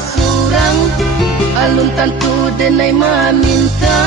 surang alun tantu denai maminta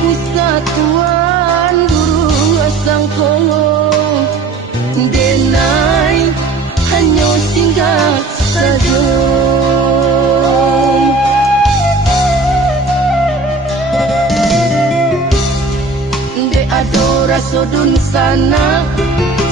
Kusatuan burung asang kongo denai hanya singgah saja. De adora sodun sana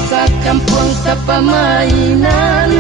sa kampung sa pamainan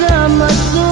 sama so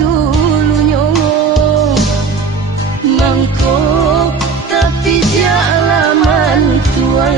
dulunya mangko tapi dia alaman tuan.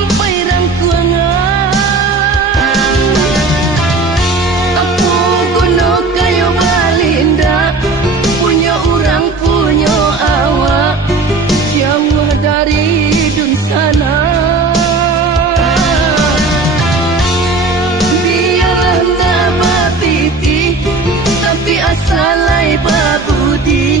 Salai babudi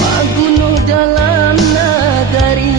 maguno dalam nagari.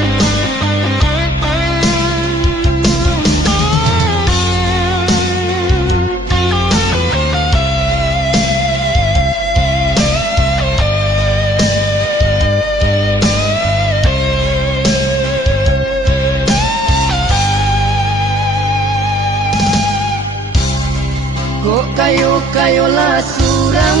Kayo lah surang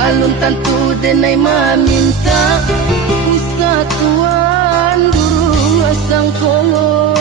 alun tantu denai maminta Kusatuan burung asang kongo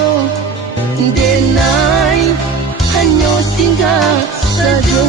denai hanya singgah saja.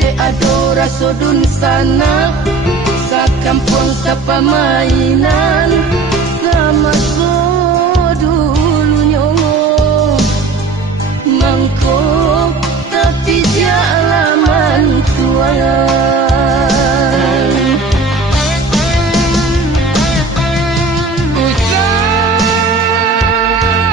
De adora sodun sana sa kampung sa pamainan